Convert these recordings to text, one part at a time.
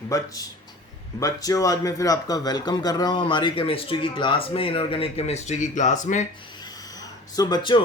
बच्चों आज मैं फिर आपका वेलकम कर रहा हूँ हमारी केमिस्ट्री की क्लास में, इनऑर्गेनिक केमिस्ट्री की क्लास में। बच्चों,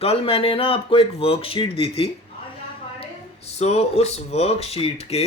कल मैंने ना आपको एक वर्कशीट दी थी। उस वर्कशीट के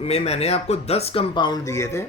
में मैंने आपको 10 कंपाउंड दिए थे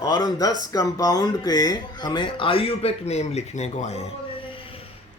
और उन 10 कंपाउंड के हमें आईयूपैक नेम लिखने को आए हैं।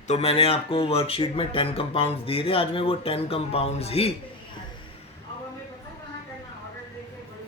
तो मैंने आपको वर्कशीट में 10 कंपाउंड्स दिए थे। आज मैं वो 10 कंपाउंड्स ही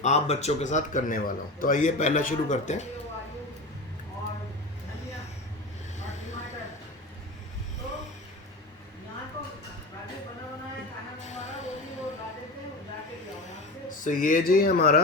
आप बच्चों के साथ करने वाला हूँ। तो आइए पहला शुरू करते हैं। ये जी हमारा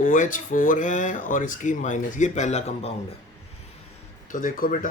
OH4 है और इसकी माइनस, ये पहला कंपाउंड है। तो देखो बेटा,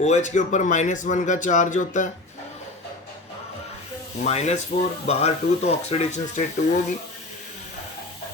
OH के ऊपर -1 का चार्ज होता है, -4 बाहर 2, तो ऑक्सीडेशन स्टेट 2 होगी।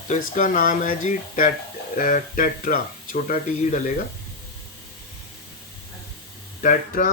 तो इसका नाम है जी टेट्रा, छोटा टी ही डलेगा, टेट्रा।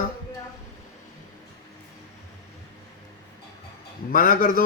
मना कर दो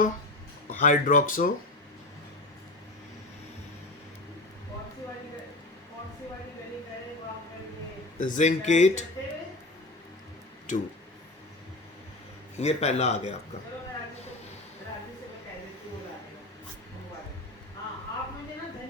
हाइड्रोक्सो जिंकेट 2। ये पहला आ गया आपका।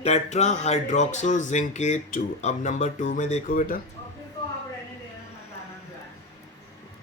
Tetra hydroxo zincate 2। अब नंबर 2 में देखो बेटा,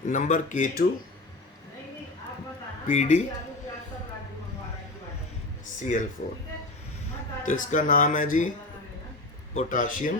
नंबर K2 PD Cl4। तो इसका नाम है जी पोटाशियम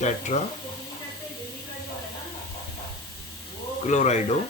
टेट्रा क्लोराइडो।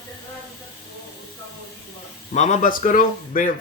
मामा बस करो,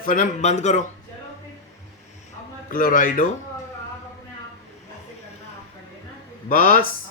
फनम बंद करो। क्लोराइडो, बस।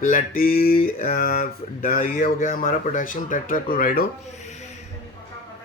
प्लेटी ये हो गया हमारा पोटेशियम टेट्रा क्लोराइडो।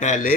पहले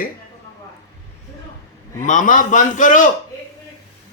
मामा बंद करो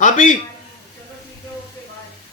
अभी।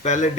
पहले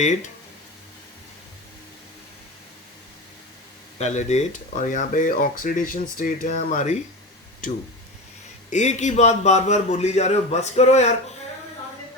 डेट और यहाँ पे ऑक्सीडेशन स्टेट है हमारी 2। एक ही बात बार बार बोली जा रहे हो, बस करो यार,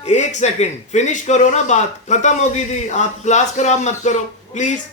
1 सेकंड फिनिश करो ना, बात खत्म होगी थी। आप क्लास खराब मत करो प्लीज।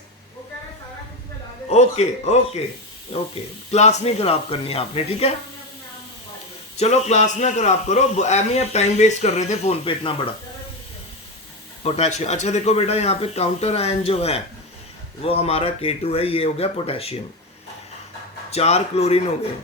ओके, क्लास नहीं खराब करनी आपने, ठीक है? चलो क्लास ना खराब करो, एम ही आप टाइम वेस्ट कर रहे थे फोन पे इतना बड़ा। पोटेशियम, अच्छा देखो बेटा, यहाँ पे काउंटर आयन जो है वो हमारा K2 है, ये हो गया पोटेशियम। 4 क्लोरीन हो गए,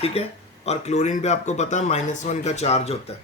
ठीक है? और क्लोरीन पे आपको पता है -1 का चार्ज होता है।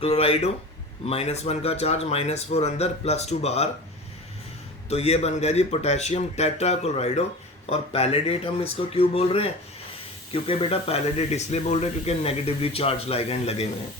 क्लोराइडो -1 का चार्ज, -4 अंदर, +2 बाहर। तो ये बन गया जी पोटेशियम टेट्रा क्लोराइडो। और पैलेडेट हम इसको क्यों बोल रहे हैं? क्योंकि बेटा पैलेडेट इसलिए बोल रहे हैं क्योंकि नेगेटिवली चार्ज लाइगेंड लगे हुए हैं।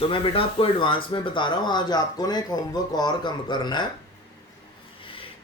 तो मैं बेटा आपको एडवांस में बता रहा हूँ, आज आपको ना एक होमवर्क और कम करना है।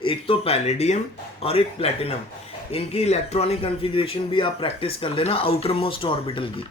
एक तो पैलेडियम और एक प्लेटिनम, इनकी इलेक्ट्रॉनिक कॉन्फ़िगरेशन भी आप प्रैक्टिस कर लेना, आउटर मोस्ट ऑर्बिटल की।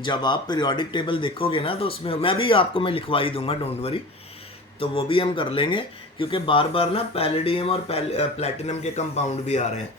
जब आप पीरियोडिक टेबल देखोगे ना तो उसमें मैं भी आपको लिखवाई दूंगा, डोंट वरी। तो वो भी हम कर लेंगे, क्योंकि बार बार ना पैलेडियम और प्लेटिनम के कंपाउंड भी आ रहे हैं।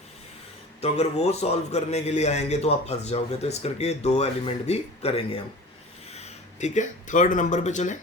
तो अगर वो सॉल्व करने के लिए आएंगे तो आप फंस जाओगे। तो इस करके 2 एलिमेंट भी करेंगे हम, ठीक है? 3rd नंबर पे चलें।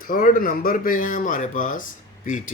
3rd नंबर पे है हमारे पास PT,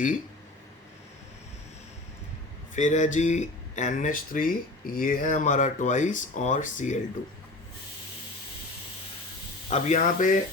फिर है जी NH3, ये है हमारा ट्वाइस, और Cl2। अब यहाँ पे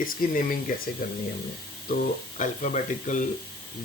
इसकी नेमिंग कैसे करनी है हमने? तो अल्फ़ाबेटिकल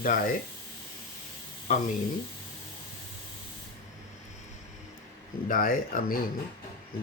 डाई अमीन,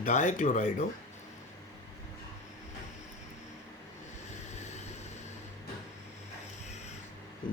डाई क्लोराइडो,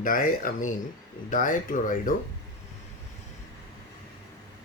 डाई क्लोराइडो,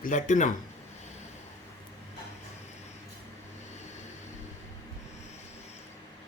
प्लेटिनम,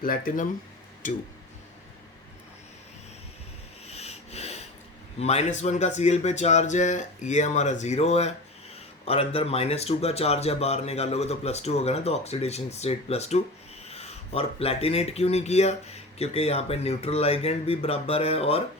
प्लेटिनम 2। -1 का Cl पे चार्ज है, ये हमारा 0 है। और अंदर -2 का चार्ज है, बाहर निकालोगे तो +2 होगा ना, तो ऑक्सीडेशन स्टेट +2। और प्लेटिनेट क्यों नहीं किया? क्योंकि यहाँ पे न्यूट्रल लाइगेंड भी बराबर है और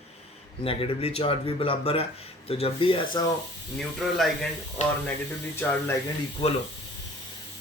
नेगेटिवली चार्ज भी बराबर है। तो जब भी ऐसा हो न्यूट्रल लाइगेंड और नेगेटिवली चार्ज लाइगेंड इक्वल हो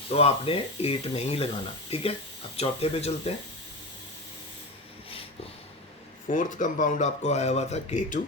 तो आपने 8 नहीं लगाना, ठीक है। अब चौथे पे चलते हैं। फोर्थ कंपाउंड आपको आया हुआ था K2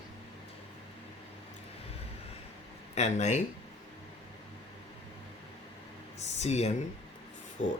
NiCN4।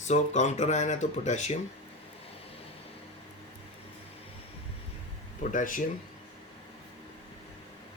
सो काउंटर आयन है तो पोटेशियम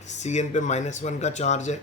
Cn पे -1 का चार्ज है,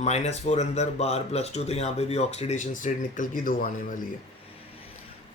-4 अंदर, बाहर +2, तो यहाँ पे भी ऑक्सीडेशन स्टेट निकल की 2 आने वाली है।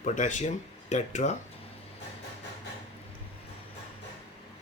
पोटेशियम टेट्रा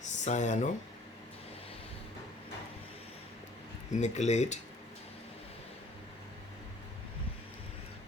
सायानो निकलेट,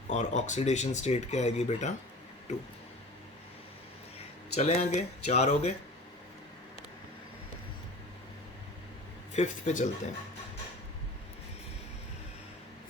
और ऑक्सीडेशन स्टेट क्या आएगी बेटा 2। चले आगे, 4 हो गए। फिफ्थ पे चलते हैं।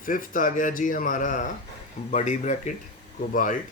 फिफ्थ आ गया जी हमारा बड़ी ब्रैकेट कोबाल्ट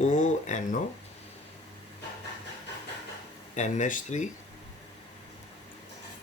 ONO NH3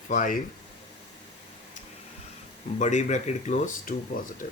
5 बड़ी ब्रैकेट क्लोज 2 पॉजिटिव।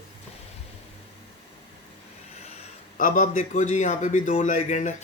अब आप देखो जी यहाँ पे भी 2 लाइगेंड है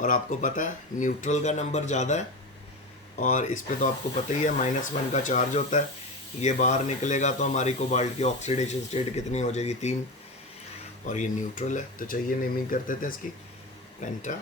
और आपको पता है न्यूट्रल का नंबर ज़्यादा है और इस पे तो आपको पता ही है -1 का चार्ज होता है। ये बाहर निकलेगा तो हमारी कोबाल्ट की ऑक्सीडेशन स्टेट कितनी हो जाएगी 3, और ये न्यूट्रल है। तो चाहिए नेमिंग करते थे इसकी पेंटा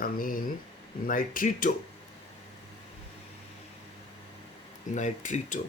अमीन नाइट्रीटो,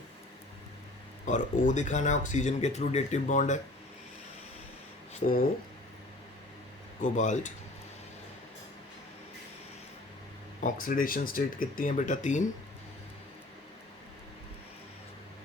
और O दिखाना ऑक्सीजन के थ्रू डेटिव बॉन्ड है, O कोबाल्ट, ऑक्सीडेशन स्टेट कितनी है बेटा 3,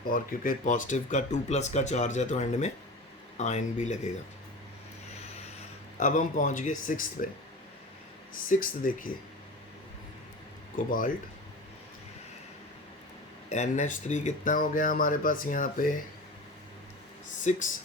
और क्योंकि पॉजिटिव का 2+ का चार्ज है तो एंड में आयन भी लगेगा। अब हम पहुंच गए 6th पे। 6th देखिए कोबाल्ट NH3 कितना हो गया हमारे पास यहाँ पे 6,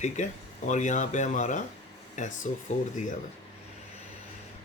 ठीक है, और यहाँ पे हमारा SO4 दिया हुआ है।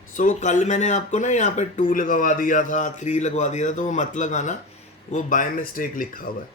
सो कल मैंने आपको ना यहाँ पे 2 लगवा दिया था, 3 लगवा दिया था, तो वो मत लगाना, वो बाय मिस्टेक लिखा हुआ है।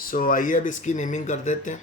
सो आइए अब इसकी नेमिंग कर देते हैं।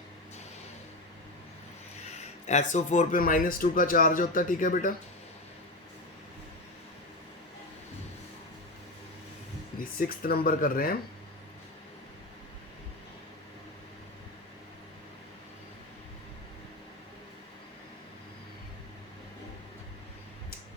SO4 पे -2 का चार्ज होता है, ठीक है बेटा। ये 6th नंबर कर रहे हैं।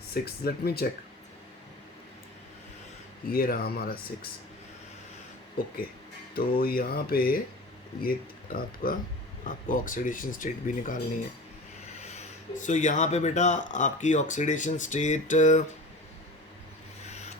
सिक्स, लेट मी चेक, ये रहा हमारा 6। ओके, तो यहाँ पे ये आपको ऑक्सीडेशन स्टेट भी निकालनी है। सो यहाँ पे बेटा आपकी ऑक्सीडेशन स्टेट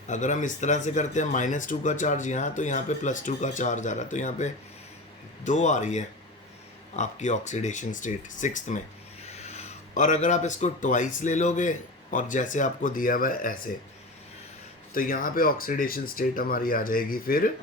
अगर हम इस तरह से करते हैं -2 का चार्ज यहाँ, तो यहाँ पे +2 का चार्ज आ रहा है, तो यहाँ पे 2 आ रही है आपकी ऑक्सीडेशन स्टेट 6th में। और अगर आप इसको ट्वाइस ले लोगे और जैसे आपको दिया हुआ है ऐसे, तो यहाँ पे ऑक्सीडेशन स्टेट हमारी आ जाएगी, फिर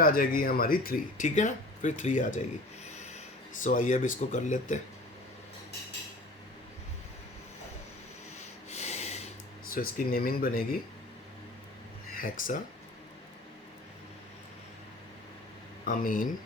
आ जाएगी हमारी 3, ठीक है ना, फिर 3 आ जाएगी। सो आइए अब इसको कर लेते हैं। सो इसकी नेमिंग बनेगी हेक्सा अमीन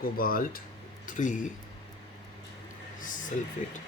कोबाल्ट 3 सल्फेट।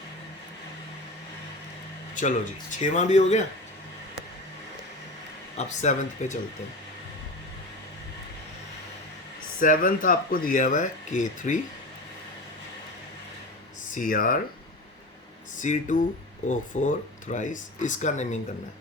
चलो जी, 6वां भी हो गया। अब 7th पे चलते हैं। 7th आपको दिया हुआ है K3 Cr C2O4 थ्राइस, इसका नेमिंग करना है।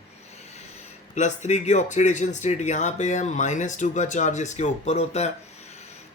+3 की ऑक्सीडेशन स्टेट यहाँ पे है, -2 का चार्ज इसके ऊपर होता है,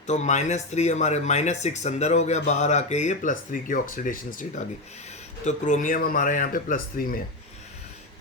तो -3 हमारे -6 अंदर हो गया, बाहर आके ये +3 की ऑक्सीडेशन स्टेट आ गई। तो क्रोमियम हमारा यहाँ पे +3 में है,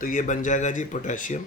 तो ये बन जाएगा जी पोटेशियम।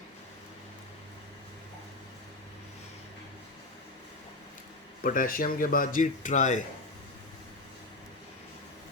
पोटेशियम के बाद जी ट्राई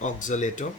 ऑक्सलेटो,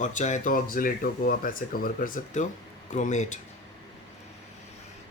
और चाहे तो ऑक्सलेटो को आप ऐसे कवर कर सकते हो क्रोमेट।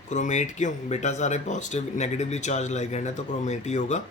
क्रोमेट क्यों बेटा, सारे पॉजिटिव नेगेटिवली चार्ज लाइगेंड है तो क्रोमेट ही होगा।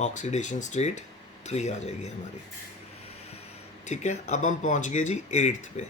ऑक्सीडेशन स्टेट 3 आ जाएगी हमारी। ठीक है, अब हम पहुंच गए जी 8th पे।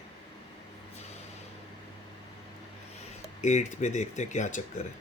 8th पे देखते हैं क्या चक्कर है।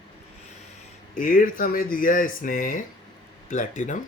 8th हमें दिया है इसने प्लेटिनम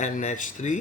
NH3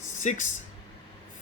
6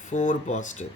4 पॉजिटिव।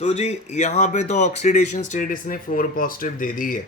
तो जी यहाँ पे तो ऑक्सीडेशन स्टेट इसने 4 पॉजिटिव दे दी है।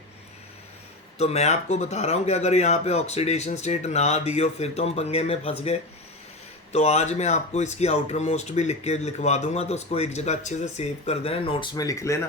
तो मैं आपको बता रहा हूँ कि अगर यहाँ पे ऑक्सीडेशन स्टेट ना दी हो फिर तो हम पंगे में फंस गए। तो आज मैं आपको इसकी आउटर मोस्ट भी लिखवा दूंगा, तो उसको एक जगह अच्छे से सेव कर देना, नोट्स में लिख लेना,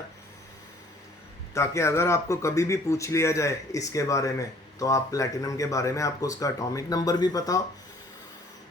ताकि अगर आपको कभी भी पूछ लिया जाए इसके बारे में तो आप प्लेटिनम के बारे में आपको उसका एटॉमिक नंबर भी पता हो,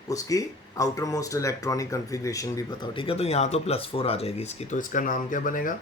उसकी आउटर मोस्ट इलेक्ट्रॉनिक कन्फिग्रेशन भी पता हो। ठीक है, तो यहाँ तो +4 आ जाएगी इसकी। तो इसका नाम क्या बनेगा,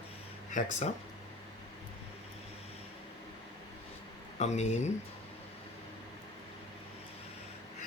हेक्सा अमीन,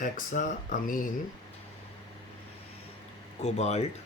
हेक्सा अमीन कोबाल्ट,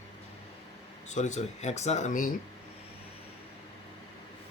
सॉरी हेक्सा अमीन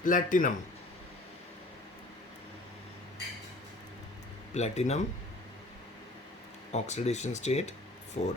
प्लेटिनम, प्लेटिनम ऑक्सीडेशन स्टेट 4।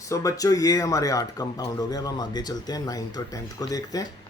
सो बच्चों ये हमारे 8 कंपाउंड हो गए। अब हम आगे चलते हैं 9th और 10th को देखते हैं।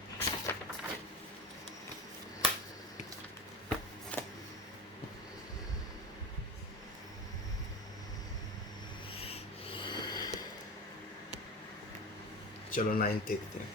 चलो 9th देखते हैं।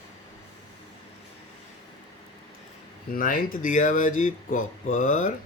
9th दिया हुआ है जी कॉपर,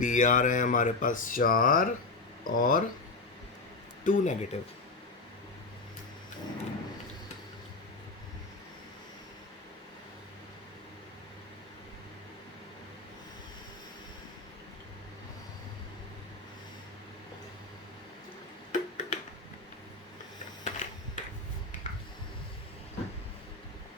Br है हमारे पास 4 और 2 नेगेटिव।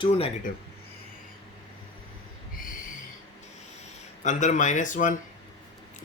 टू नेगेटिव, अंदर -1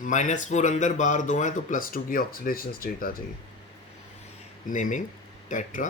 -4 अंदर, बाहर 2 है तो +2 की ऑक्सीडेशन स्टेट आ जाएगी। Naming tetra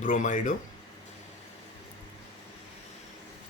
bromido,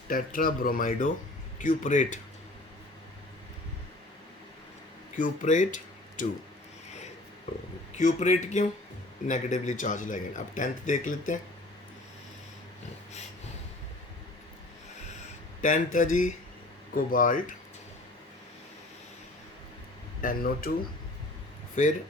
tetra bromido cuprate, cuprate 2। Cuprate क्यों, नेगेटिवली चार्ज लगेंगे। अब 10th देख लेते हैं। 10th है जी कोबाल्ट NO2, फिर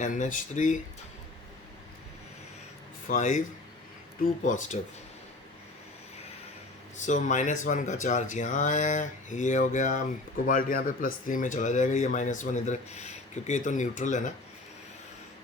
NH3 5 2 पॉजिटिव। सो -1 का चार्ज यहाँ है, ये हो गया कोबाल्ट यहाँ पे +3 में चला जाएगा, ये -1 इधर, क्योंकि ये तो न्यूट्रल है ना।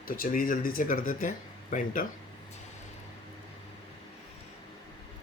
तो चलिए जल्दी से कर देते हैं। Penta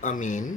amine,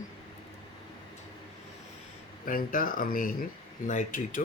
penta amine nitrito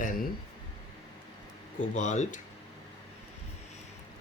N cobalt,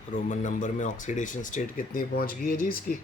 roman number में ऑक्सीडेशन स्टेट कितनी पहुंच गई है जी इसकी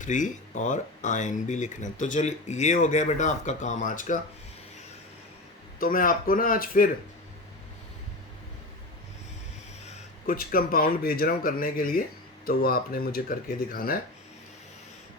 3, और आयन भी लिखना। तो चलिए ये हो गया बेटा आपका काम आज का। तो मैं आपको ना आज फिर कुछ कंपाउंड भेज रहा हूँ करने के लिए, तो वो आपने मुझे करके दिखाना है।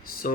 So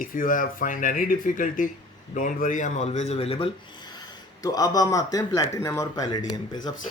if you have find any difficulty don't worry, I am always available. तो अब हम आते हैं प्लैटिनम और पैलेडियम पे सबसे,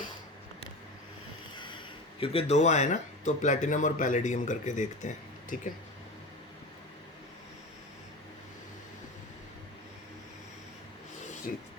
क्योंकि 2 आए ना, तो प्लैटिनम और पैलेडियम करके देखते हैं। ठीक है,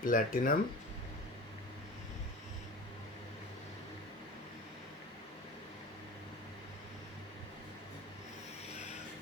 प्लैटिनम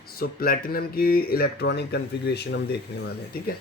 सो प्लैटिनम की इलेक्ट्रॉनिक कन्फिग्रेशन हम देखने वाले हैं। ठीक है,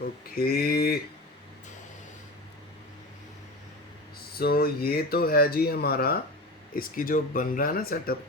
ओके। सो ये तो है जी हमारा, इसकी जो बन रहा है ना सेटअप,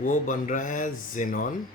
वो बन रहा है जेनॉन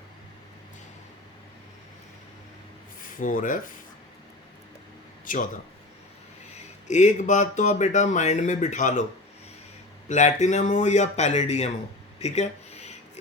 4F14। एक बात तो आप बेटा माइंड में बिठा लो, प्लैटिनम हो या पैलेडियम हो, ठीक है,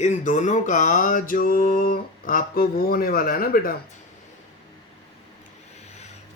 इन दोनों का जो आपको वो होने वाला है ना बेटा,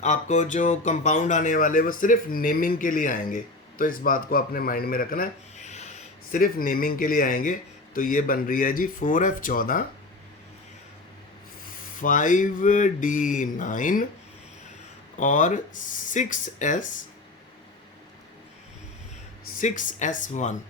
आपको जो कंपाउंड आने वाले वो सिर्फ नेमिंग के लिए आएंगे। तो इस बात को अपने माइंड में रखना है, सिर्फ नेमिंग के लिए आएंगे। तो ये बन रही है जी 4F14 5D9 और 6S1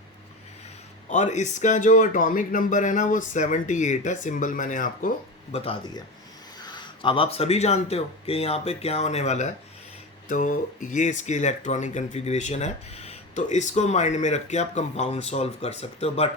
और इसका जो एटॉमिक नंबर है ना वो 78 है। सिंबल मैंने आपको बता दिया। अब आप सभी जानते हो कि यहाँ पे क्या होने वाला है। तो ये इसकी इलेक्ट्रॉनिक कन्फिग्रेशन है। तो इसको माइंड में रख के आप कंपाउंड सॉल्व कर सकते हो, बट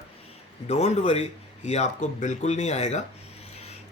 डोंट वरी, ये आपको बिल्कुल नहीं आएगा।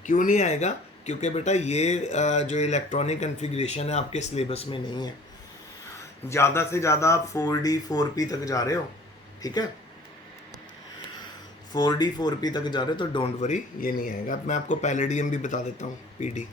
क्यों नहीं आएगा? क्योंकि बेटा ये जो इलेक्ट्रॉनिक कन्फिग्रेशन है आपके सिलेबस में नहीं है। ज़्यादा से ज़्यादा आप 4D 4P तक जा रहे हो, ठीक है, 4D 4P तक जा रहे हो, तो डोंट वरी, ये नहीं आएगा। अब मैं आपको पैलेडियम भी बता देता हूँ, PD।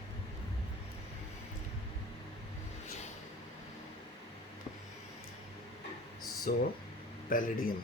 सो पैलेडियम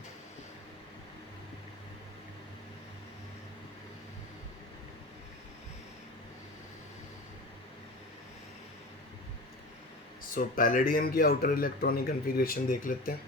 पैलेडियम की आउटर इलेक्ट्रॉनिक कन्फिग्रेशन देख लेते हैं।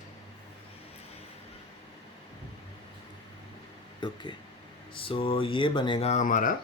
ओके, सो ये बनेगा हमारा,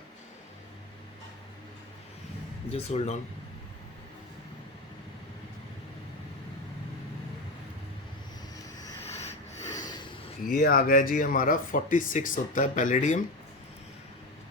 जस्ट होल्ड ऑन, ये आ गया जी हमारा 46 होता है पैलेडियम।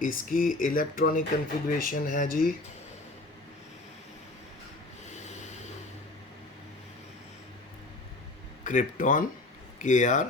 इसकी इलेक्ट्रॉनिक कन्फिग्रेशन है जी क्रिप्टॉन Kr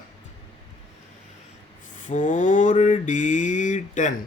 4D10,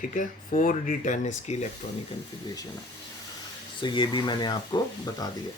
ठीक है, 4D10 इसकी इलेक्ट्रॉनिक कन्फिग्रेशन है। सो ये भी मैंने आपको बता दिया,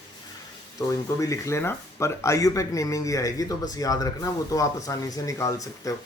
तो इनको भी लिख लेना, पर IUPAC नेमिंग ही आएगी, तो बस याद रखना, वो तो आप आसानी से निकाल सकते हो।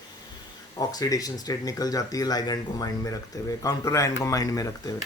ऑक्सीडेशन स्टेट निकल जाती है लाइगैंड को माइंड में रखते हुए, काउंटर आयन को माइंड में रखते हुए।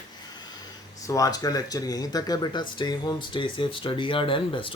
सो आज का लेक्चर यहीं तक है बेटा। Stay home, stay safe, study hard and best.